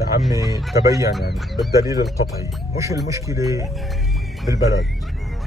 يا عمي تبين يعني بالدليل القطعي، مش المشكلة بالبلد،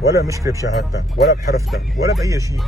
ولا مشكلة بشهادتك ولا بحرفتك ولا بأي شيء.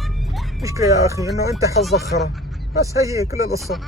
مشكلة يا أخي إنه أنت حظك خرا، بس هي كل القصة.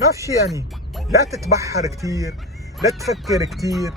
ما في شيء يعني. لا تتبحر كثير، لا تفكر كثير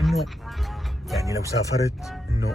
إنه يعني لو سافرت إنه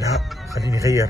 لا خليني غير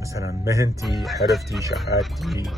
مثلا مهنتي، حرفتي، شهادتي،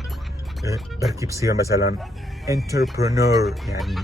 بركي بصير مثلا انتربرنور، يعني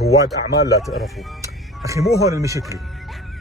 رواد اعمال لا تقرفوا. اخي مو هون المشكله.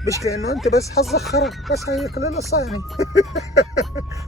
مشكلة انه انت بس حظك خرا، بس هي كل القصه يعني.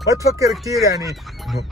ما تفكر كثير يعني انه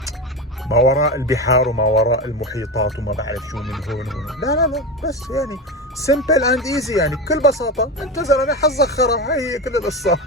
ما وراء البحار وما وراء المحيطات وما بعرف شو من هون وهون. لا لا لا، بس يعني سمبل اند ايزي، يعني بكل بساطه انت زلمه حظك خرا، هي كل القصه.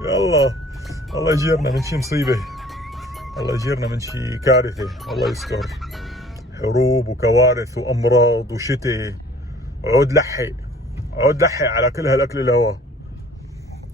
يلا، الله يجيرنا من شي مصيبه، الله يجيرنا من شي كارثه، الله يستر. حروب وكوارث وامراض وشتاء. عود لحق، عود لحق على كل هالاكل الهوا.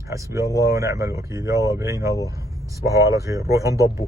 حسبي الله ونعم الوكيل. يلا بعين الله، تصبحوا على خير، روحوا انضبوا.